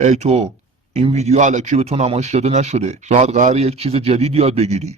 ای تو، این ویدیو الکی به تو نمایش داده نشده. شاید قرار یک چیز جدید یاد بگیری.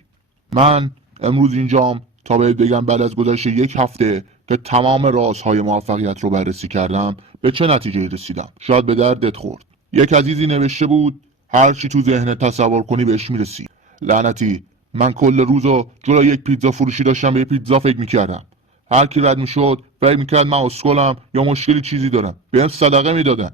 من امروز اینجام تا بهت بگم بعد از گذشت یک هفته که تمام رازهای موفقیت رو بررسی کردم به چه نتیجه رسیدم. شاید به دردت خورد. یک عزیزی نوشته بود هر چی تو ذهنت تصور کنی بهش میرسی. لعنتی، من کل روزو جلوی یک پیتزا فروشی داشتم به یه پیتزا فکر میکردم. هر کی رد میشد فکر میکرد من اسکلم یا مشکلی چیزی دارم، بهم صدقه میدادن.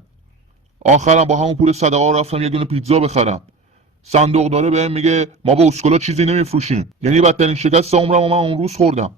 آخرم با همون پول صدقه رفتم یه دونه پیتزا بخرم. صندوق داره بهم میگه ما با اسکولا چیزی نمیفروشیم. یعنی بدترین شکست عمرم و من اون روز خوردم.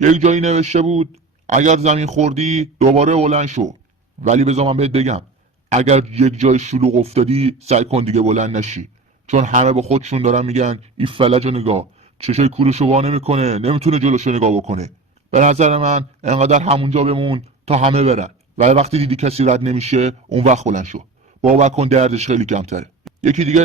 یک جایی نوشته بود اگر زمین خوردی دوباره بلند شو. ولی بذار من بهت بگم، اگر یک جای شلوغ افتادی سعی کن دیگه بلند نشی، چون همه با خودشون دارن میگن این فلجو نگاه، چشای کورشو وا نمیکنه، نمیتونه جلوشو نگاه بکنه. به نظر من انقدر همونجا بمون تا همه برن و وقتی دیدی کسی رد نمیشه اون وقت بلند شو. باور کن دردش خیلی کمتره. یکی دیگه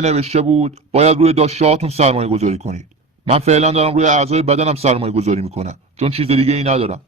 نوشته بود باید روی داشته‌هاتون سرمایه گذاری کنید. من فعلا دارم روی اعضای بدنم سرمایه گذاری میکنم چون چیز دیگه ای ندارم.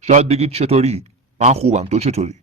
شاید بگید چطوری؟ من خوبم، تو چطوری؟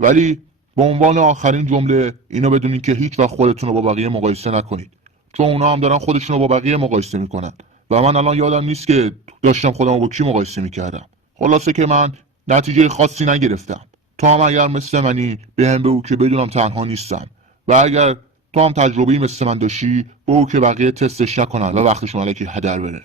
ولی به عنوان آخرین جمله اینو بدونین که هیچ وقت خودتون رو با بقیه مقایسه نکنید، چون اونا هم دارن خودشون رو با بقیه مقایسه میکنن و من الان یادم نیست که داشتم خودم رو با کی مقایسه میکردم. خلاصه که من نتیجه خاصی نگرفتم. تو هم اگر مثل منی بهم بگو که بدونم تنها نیستم، و اگر تو هم تجربه‌ای مثل من داشتی بگو که بقیه تستش نکنن و وقتشون الکی هدر بره.